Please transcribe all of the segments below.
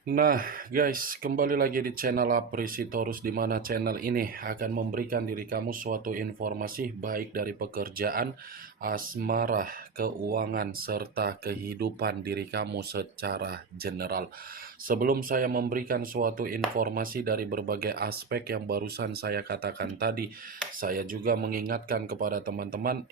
Nah, guys, kembali lagi di channel Apresitorus, di mana channel ini akan memberikan diri kamu suatu informasi baik dari pekerjaan, asmara, keuangan, serta kehidupan diri kamu secara general. Sebelum saya memberikan suatu informasi dari berbagai aspek yang barusan saya katakan tadi, saya juga mengingatkan kepada teman-teman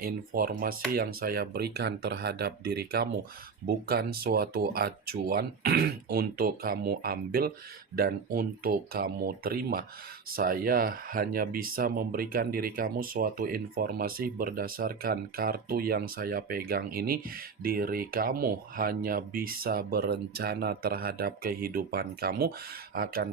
informasi yang saya berikan terhadap diri kamu bukan suatu acuan untuk kamu ambil dan untuk kamu terima. Saya hanya bisa memberikan diri kamu suatu informasi berdasarkan kartu yang saya pegang ini. Diri kamu hanya bisa berencana terhadap kehidupan kamu, akan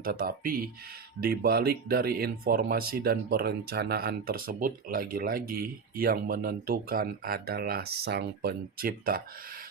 tetapi di balik dari informasi dan perencanaan tersebut, lagi-lagi yang menentukan adalah Sang Pencipta.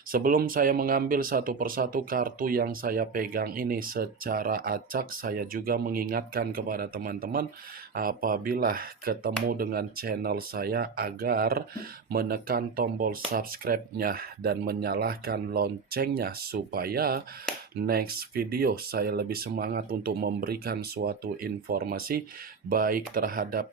Sebelum saya mengambil satu persatu kartu yang saya pegang ini secara acak, saya juga mengingatkan kepada teman-teman apabila ketemu dengan channel saya agar menekan tombol subscribe-nya dan menyalakan loncengnya supaya next video saya lebih semangat untuk memberikan suatu informasi baik terhadap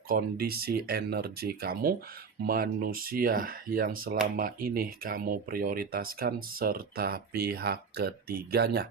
kondisi energi kamu, manusia yang selama ini kamu prioritaskan, serta pihak ketiganya.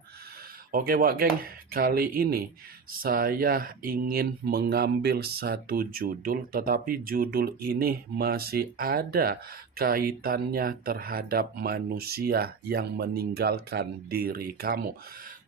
Oke Wak Geng, kali ini saya ingin mengambil satu judul, tetapi judul ini masih ada kaitannya terhadap manusia yang meninggalkan diri kamu.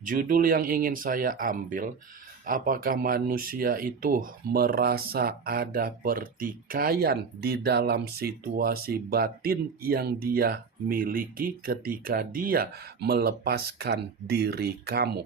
Judul yang ingin saya ambil, apakah manusia itu merasa ada pertikaian di dalam situasi batin yang dia miliki ketika dia melepaskan diri kamu?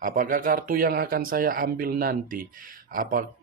Apakah kartu yang akan saya ambil nanti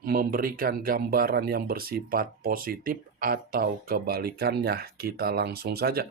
memberikan gambaran yang bersifat positif atau kebalikannya? Kita langsung saja.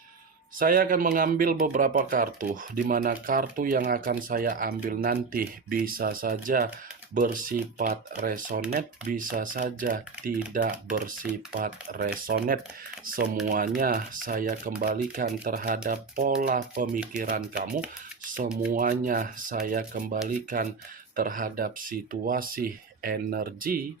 Saya akan mengambil beberapa kartu, di mana kartu yang akan saya ambil nanti bisa saja bersifat resonate, bisa saja tidak bersifat resonate. Semuanya saya kembalikan terhadap pola pemikiran kamu, semuanya saya kembalikan terhadap situasi energi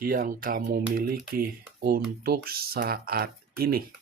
yang kamu miliki untuk saat ini.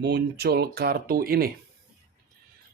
Muncul kartu ini.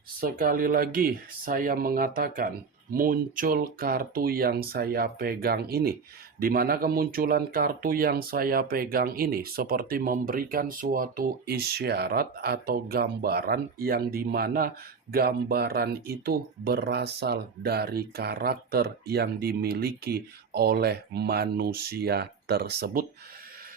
Sekali lagi saya mengatakan, muncul kartu yang saya pegang ini, di mana kemunculan kartu yang saya pegang ini seperti memberikan suatu isyarat atau gambaran yang dimana gambaran itu berasal dari karakter yang dimiliki oleh manusia tersebut.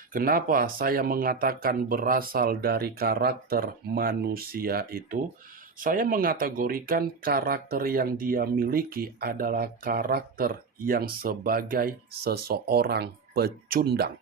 Kenapa saya mengatakan berasal dari karakter manusia itu? Saya mengategorikan karakter yang dia miliki adalah karakter yang sebagai seseorang pecundang.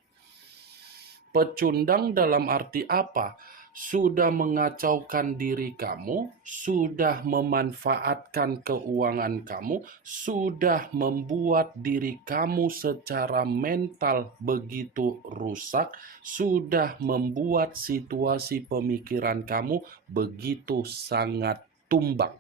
Pecundang dalam arti apa? Sudah mengacaukan diri kamu, sudah memanfaatkan keuangan kamu, sudah membuat diri kamu secara mental begitu rusak, sudah membuat situasi pemikiran kamu begitu sangat tumbang.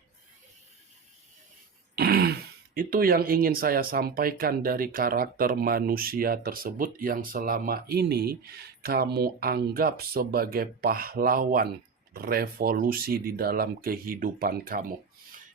Itu yang ingin saya sampaikan dari karakter manusia tersebut yang selama ini kamu anggap sebagai pahlawan revolusi di dalam kehidupan kamu.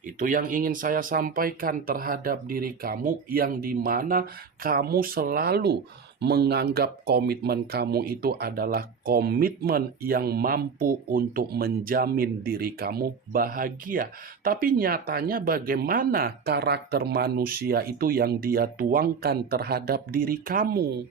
Itu yang ingin saya sampaikan terhadap diri kamu, yang dimana kamu selalu menganggap komitmen kamu itu adalah komitmen yang mampu untuk menjamin diri kamu bahagia. Tapi nyatanya bagaimana karakter manusia itu yang dia tuangkan terhadap diri kamu?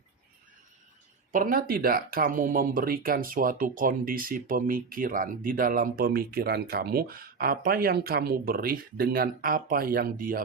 Pernah tidak kamu memberikan suatu kondisi pemikiran di dalam pemikiran kamu, apa yang kamu beri dengan apa yang dia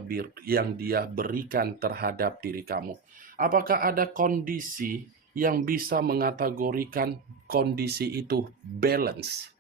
berikan terhadap diri kamu? Apakah ada kondisi yang bisa mengategorikan kondisi itu balance?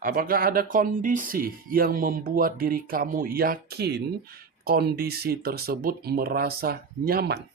Apakah ada kondisi yang membuat diri kamu yakin kondisi tersebut merasa nyaman.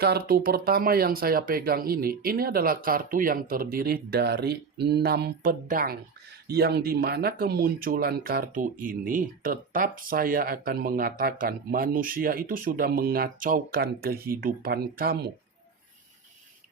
Kartu pertama yang saya pegang ini adalah kartu yang terdiri dari 6 pedang. Yang dimana kemunculan kartu ini tetap saya akan mengatakan manusia itu sudah mengacaukan kehidupan kamu.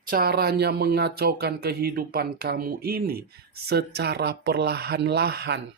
Caranya mengacaukan kehidupan kamu ini secara perlahan-lahan.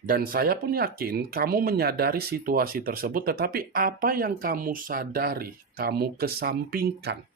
Dan saya pun yakin kamu menyadari situasi tersebut, tetapi apa yang kamu sadari, kamu kesampingkan.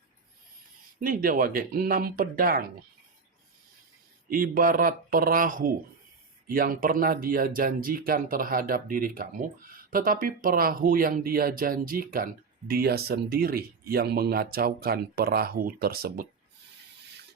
Nih dia wage, 6 pedang. Ibarat perahu yang pernah dia janjikan terhadap diri kamu, tetapi perahu yang dia janjikan, dia sendiri yang mengacaukan perahu tersebut.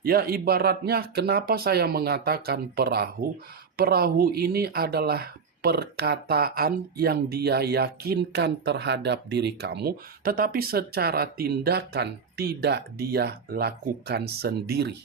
Ya, ibaratnya kenapa saya mengatakan perahu? Perahu ini adalah perkataan yang dia yakinkan terhadap diri kamu, tetapi secara tindakan tidak dia lakukan sendiri.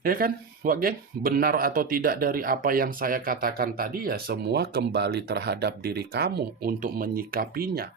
Ya kan, Wak Geng? Benar atau tidak dari apa yang saya katakan tadi, ya semua kembali terhadap diri kamu untuk menyikapinya.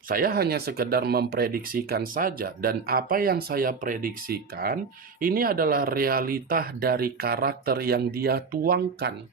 Saya hanya sekedar memprediksikan saja, dan apa yang saya prediksikan ini adalah realita dari karakter yang dia tuangkan.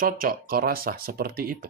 Cocok kau rasa seperti itu?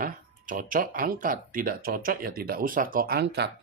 Hah? Cocok, angkat. Tidak cocok, ya tidak usah kau angkat.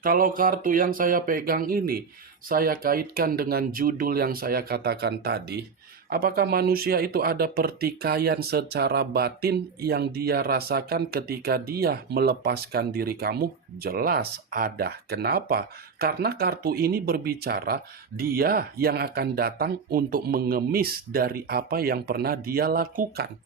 Kalau kartu yang saya pegang ini, saya kaitkan dengan judul yang saya katakan tadi. Apakah manusia itu ada pertikaian secara batin yang dia rasakan ketika dia melepaskan diri kamu? Jelas ada. Kenapa? Karena kartu ini berbicara dia yang akan datang untuk mengemis dari apa yang pernah dia lakukan.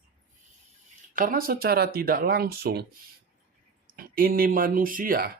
Karena secara tidak langsung, ini manusia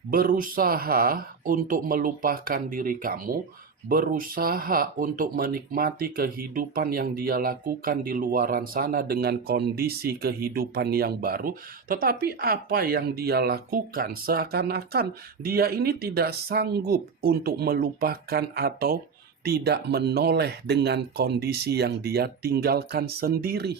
berusaha untuk melupakan diri kamu, berusaha untuk menikmati kehidupan yang dia lakukan di luaran sana dengan kondisi kehidupan yang baru, tetapi apa yang dia lakukan seakan-akan dia ini tidak sanggup untuk melupakan atau tidak menoleh dengan kondisi yang dia tinggalkan sendiri.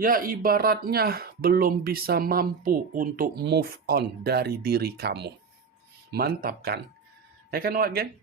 Ya, ibaratnya belum bisa mampu untuk move on dari diri kamu. Mantap kan? Ya kan, Wak Geng?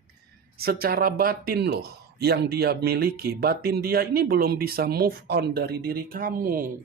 Secara batin loh yang dia miliki, batin dia ini belum bisa move on dari diri kamu.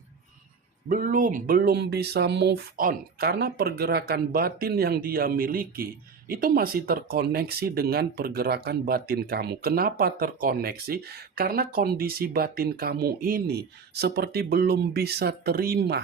Belum bisa move on. Karena pergerakan batin yang dia miliki itu masih terkoneksi dengan pergerakan batin kamu. Kenapa terkoneksi? Karena kondisi batin kamu ini seperti belum bisa terima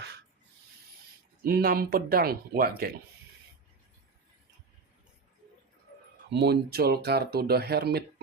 6 pedang, Wak Geng. Muncul kartu The Hermit.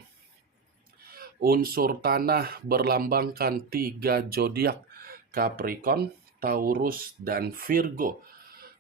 Unsur tanah berlambangkan 3 zodiak, Capricorn, Taurus, dan Virgo.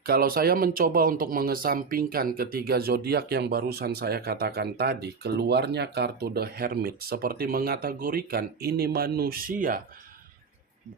Kalau saya mencoba untuk mengesampingkan ketiga zodiak yang barusan saya katakan tadi, keluarnya kartu The Hermit seperti mengategorikan ini manusia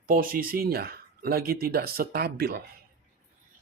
posisinya lagi tidak stabil.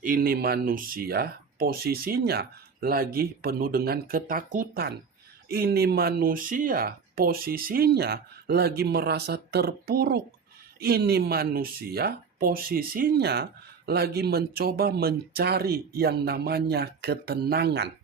Ini manusia posisinya lagi penuh dengan ketakutan. Ini manusia posisinya lagi merasa terpuruk. Ini manusia posisinya lagi mencoba mencari yang namanya ketenangan.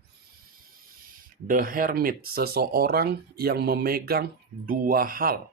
The Hermit, seseorang yang memegang 2 hal.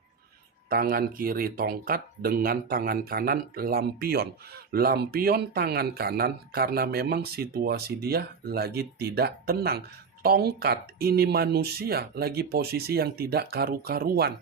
Tangan kiri tongkat dengan tangan kanan lampion. Lampion tangan kanan karena memang situasi dia lagi tidak tenang. Tongkat ini manusia lagi posisi yang tidak karu-karuan.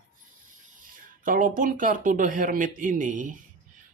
Kalaupun kartu The Hermit ini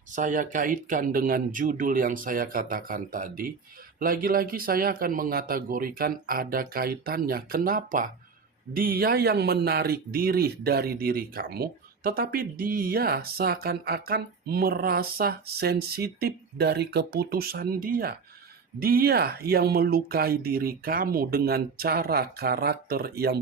saya kaitkan dengan judul yang saya katakan tadi, lagi-lagi saya akan mengategorikan ada kaitannya. Kenapa? Dia yang menarik diri dari diri kamu, tetapi dia seakan-akan merasa sensitif dari keputusan dia. Dia yang melukai diri kamu dengan cara karakter yang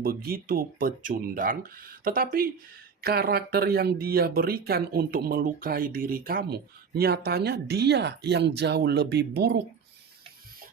begitu pecundang, tetapi karakter yang dia berikan untuk melukai diri kamu, nyatanya dia yang jauh lebih buruk.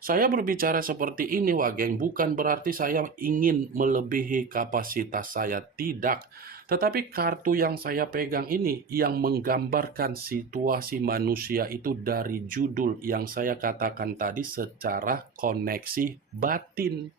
Saya berbicara seperti ini, wah geng, bukan berarti saya ingin melebihi kapasitas saya, tidak. Tetapi kartu yang saya pegang ini yang menggambarkan situasi manusia itu dari judul yang saya katakan tadi secara koneksi batin.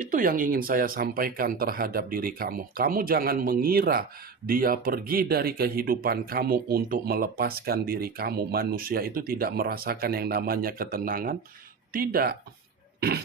Itu yang ingin saya sampaikan terhadap diri kamu. Kamu jangan mengira dia pergi dari kehidupan kamu untuk melepaskan diri kamu. Manusia itu tidak merasakan yang namanya ketenangan. Tidak,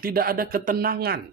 tidak ada ketenangan.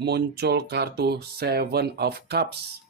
Muncul kartu Seven of Cups,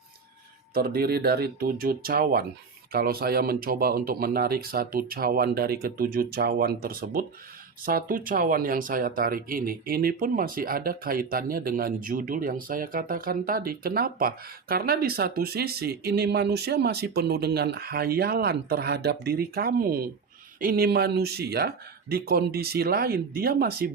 terdiri dari 7 cawan. Kalau saya mencoba untuk menarik satu cawan dari ketujuh cawan tersebut, satu cawan yang saya tarik ini pun masih ada kaitannya dengan judul yang saya katakan tadi. Kenapa? Karena di satu sisi, ini manusia masih penuh dengan hayalan terhadap diri kamu. Ini manusia di kondisi lain, dia masih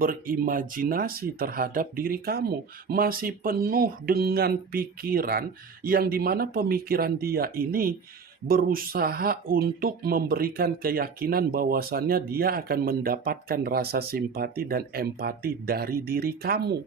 berimajinasi terhadap diri kamu. Masih penuh dengan pikiran yang dimana pemikiran dia ini berusaha untuk memberikan keyakinan bahwasannya dia akan mendapatkan rasa simpati dan empati dari diri kamu.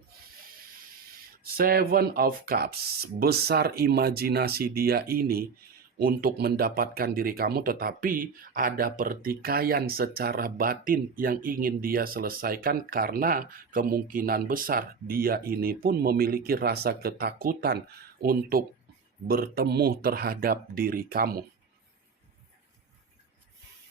Seven of Cups, besar imajinasi dia ini untuk mendapatkan diri kamu, tetapi ada pertikaian secara batin yang ingin dia selesaikan karena kemungkinan besar dia ini pun memiliki rasa ketakutan untuk bertemu terhadap diri kamu.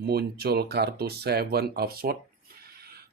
Muncul kartu Seven of Swords.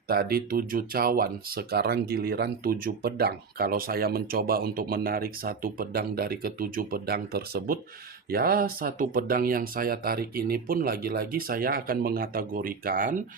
Tadi 7 cawan, sekarang giliran 7 pedang. Kalau saya mencoba untuk menarik satu pedang dari ketujuh pedang tersebut, ya satu pedang yang saya tarik ini pun lagi-lagi saya akan mengategorikan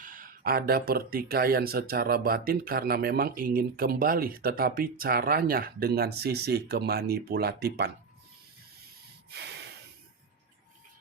ada pertikaian secara batin karena memang ingin kembali, tetapi caranya dengan sisi kemanipulatifan.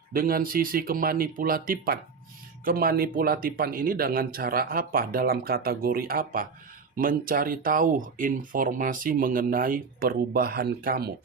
Dengan sisi kemanipulatifan. Kemanipulatifan ini dengan cara apa? Dalam kategori apa? Mencari tahu informasi mengenai perubahan kamu.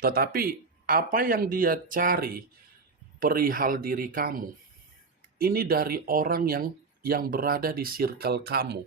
Tetapi apa yang dia cari perihal diri kamu, ini dari orang yang berada di circle kamu.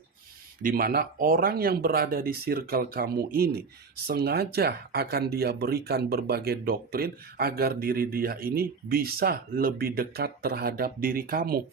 Di mana orang yang berada di circle kamu ini sengaja akan dia berikan berbagai doktrin agar diri dia ini bisa lebih dekat terhadap diri kamu.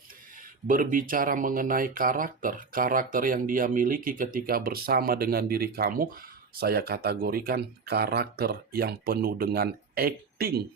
Berbicara mengenai karakter yang dia miliki ketika bersama dengan diri kamu, saya kategorikan karakter yang penuh dengan acting.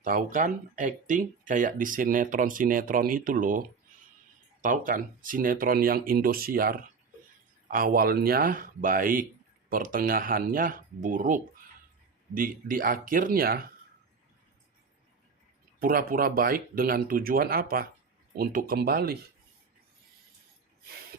Tahu kan acting kayak di sinetron-sinetron itu loh. Tahu kan sinetron yang Indosiar? Awalnya baik, pertengahannya buruk, di akhirnya pura-pura baik dengan tujuan apa? Untuk kembali.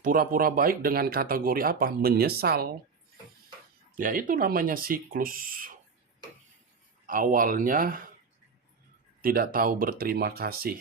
Pura-pura baik dengan kategori apa? Menyesal. Ya itu namanya siklus. Awalnya tidak tahu berterima kasih.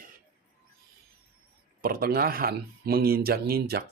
Pertengahan menginjak-injak.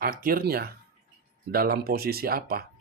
Akhirnya dalam posisi apa?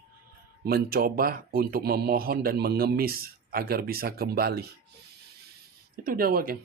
Mencoba untuk memohon dan mengemis agar bisa kembali. Itu dia geng.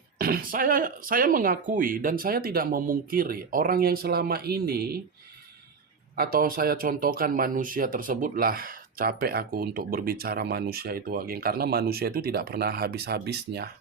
Saya mengakui dan saya tidak memungkiri orang yang selama ini, atau saya contohkan manusia tersebutlah, capek aku untuk berbicara manusia itu geng, karena manusia itu tidak pernah habis-habisnya.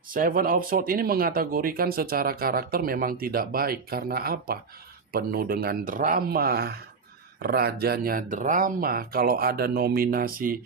Seven of Swords ini mengategorikan secara karakter memang tidak baik. Karena apa? Penuh dengan drama, rajanya drama. Kalau ada nominasi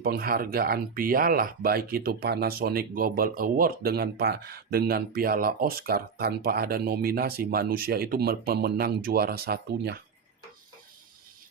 penghargaan piala, baik itu Panasonic Global Award dengan piala Oscar, tanpa ada nominasi, manusia itu pemenang juara satunya.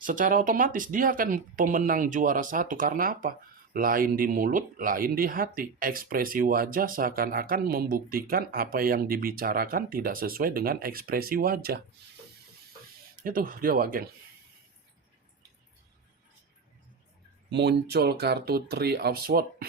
Secara otomatis dia akan pemenang juara satu. Karena apa? Lain di mulut, lain di hati. Ekspresi wajah seakan-akan membuktikan apa yang dibicarakan tidak sesuai dengan ekspresi wajah. Itu dia geng. Muncul kartu Three of Swords,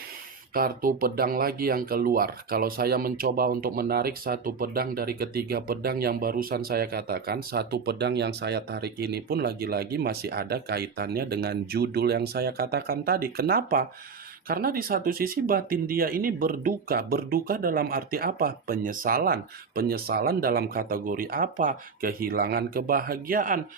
kartu pedang lagi yang keluar. Kalau saya mencoba untuk menarik satu pedang dari ketiga pedang yang barusan saya katakan, satu pedang yang saya tarik ini pun lagi-lagi masih ada kaitannya dengan judul yang saya katakan tadi. Kenapa? Karena di satu sisi batin dia ini berduka. Berduka dalam arti apa? Penyesalan. Penyesalan dalam kategori apa? Kehilangan kebahagiaan.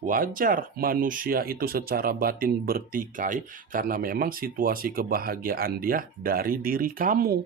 Wajar manusia itu secara batin bertikai karena memang situasi kebahagiaan dia dari diri kamu.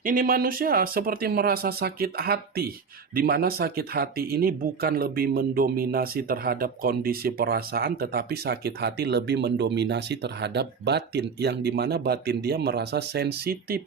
Ini manusia seperti merasa sakit hati, di mana sakit hati ini bukan lebih mendominasi terhadap kondisi perasaan, tetapi sakit hati lebih mendominasi terhadap batin, yang dimana batin dia merasa sensitif.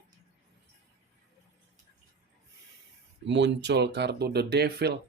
Muncul kartu The Devil,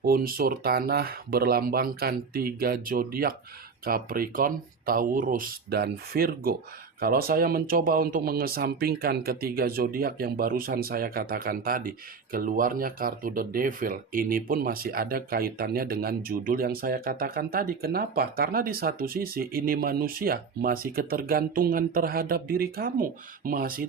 unsur tanah berlambangkan 3 zodiak, Capricorn, Taurus, dan Virgo. Kalau saya mencoba untuk mengesampingkan ketiga zodiak yang barusan saya katakan tadi, keluarnya kartu The Devil. Ini pun masih ada kaitannya dengan judul yang saya katakan tadi. Kenapa? Karena di satu sisi ini manusia masih ketergantungan terhadap diri kamu, masih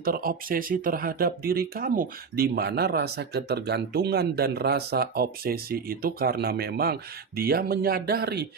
terobsesi terhadap diri kamu, di mana rasa ketergantungan dan rasa obsesi itu karena memang dia menyadari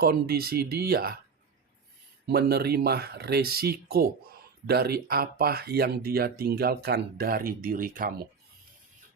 kondisi dia menerima resiko dari apa yang dia tinggalkan dari diri kamu.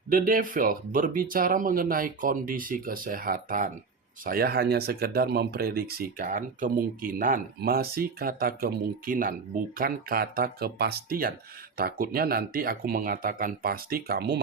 The Devil berbicara mengenai kondisi kesehatan. Saya hanya sekedar memprediksikan kemungkinan, masih kata kemungkinan, bukan kata kepastian. Takutnya nanti aku mengatakan pasti, kamu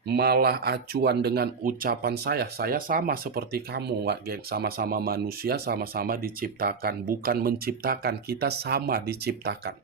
malah acuan dengan ucapan saya sama seperti kamu, Wak Geng. Sama-sama manusia, sama-sama diciptakan, bukan menciptakan, kita sama diciptakan.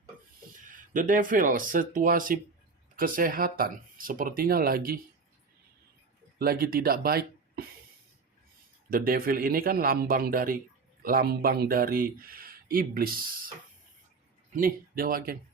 The Devil, situasi kesehatan sepertinya lagi tidak baik. The Devil ini kan lambang dari iblis. Nih, Dewa Geng.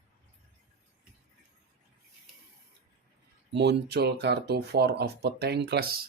Muncul kartu Four of Pentacles,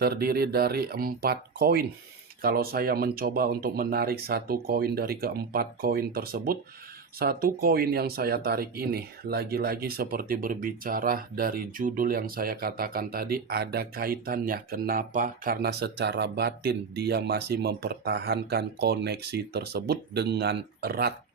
terdiri dari 4 koin. Kalau saya mencoba untuk menarik satu koin dari keempat koin tersebut, satu koin yang saya tarik ini lagi-lagi seperti berbicara dari judul yang saya katakan tadi, ada kaitannya. Kenapa? Karena secara batin dia masih mempertahankan koneksi tersebut dengan erat.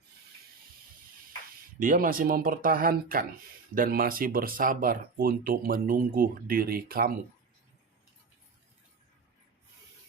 Dia masih mempertahankan dan masih bersabar untuk menunggu diri kamu.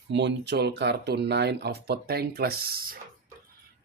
Muncul kartu Nine of Pentacles,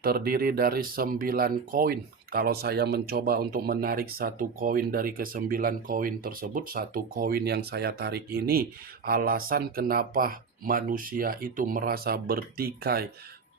terdiri dari 9 koin. Kalau saya mencoba untuk menarik satu koin dari ke-9 koin tersebut, satu koin yang saya tarik ini, alasan kenapa manusia itu merasa bertikai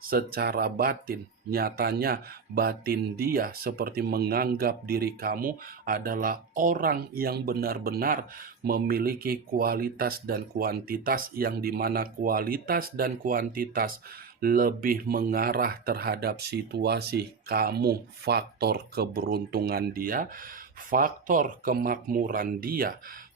secara batin. Nyatanya batin dia seperti menganggap diri kamu adalah orang yang benar-benar memiliki kualitas dan kuantitas, yang dimana kualitas dan kuantitas lebih mengarah terhadap situasi kamu, faktor keberuntungan dia, faktor kemakmuran dia,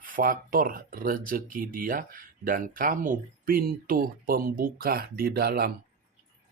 faktor rezeki dia, dan kamu pintu pembuka di dalam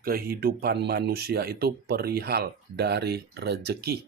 kehidupan manusia itu perihal dari rezeki.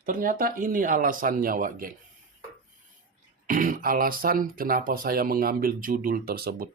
Ternyata ini alasannya, Wak Geng. Alasan kenapa saya mengambil judul tersebut.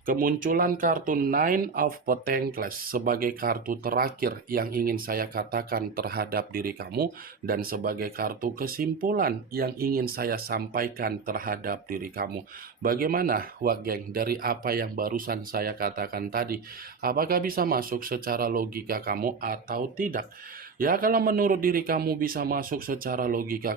Kemunculan kartu Nine of Pentacles sebagai kartu terakhir yang ingin saya katakan terhadap diri kamu, dan sebagai kartu kesimpulan yang ingin saya sampaikan terhadap diri kamu. Bagaimana, Wak Geng, dari apa yang barusan saya katakan tadi? Apakah bisa masuk secara logika kamu atau tidak? Ya, kalau menurut diri kamu bisa masuk secara logika,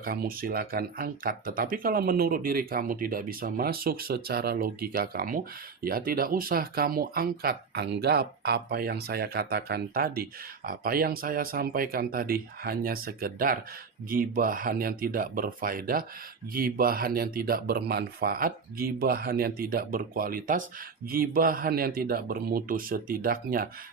kamu silakan angkat. Tetapi kalau menurut diri kamu tidak bisa masuk secara logika kamu, ya tidak usah kamu angkat. Anggap apa yang saya katakan tadi, apa yang saya sampaikan tadi hanya sekedar gibahan yang tidak berfaedah, gibahan yang tidak bermanfaat, gibahan yang tidak berkualitas, gibahan yang tidak bermutu. Setidaknya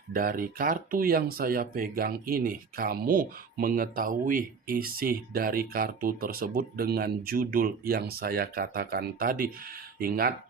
dari kartu yang saya pegang ini, kamu mengetahui isi dari kartu tersebut dengan judul yang saya katakan tadi. Ingat,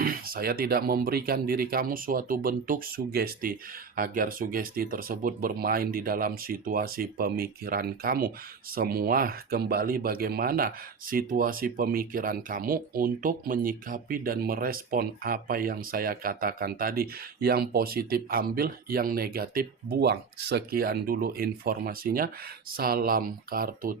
saya tidak memberikan diri kamu suatu bentuk sugesti agar sugesti tersebut bermain di dalam situasi pemikiran kamu. Semua kembali bagaimana situasi pemikiran kamu untuk menyikapi dan merespon apa yang saya katakan tadi. Yang positif ambil, yang negatif buang. Sekian dulu informasinya. Salam kartu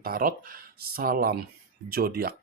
tarot, salam zodiak.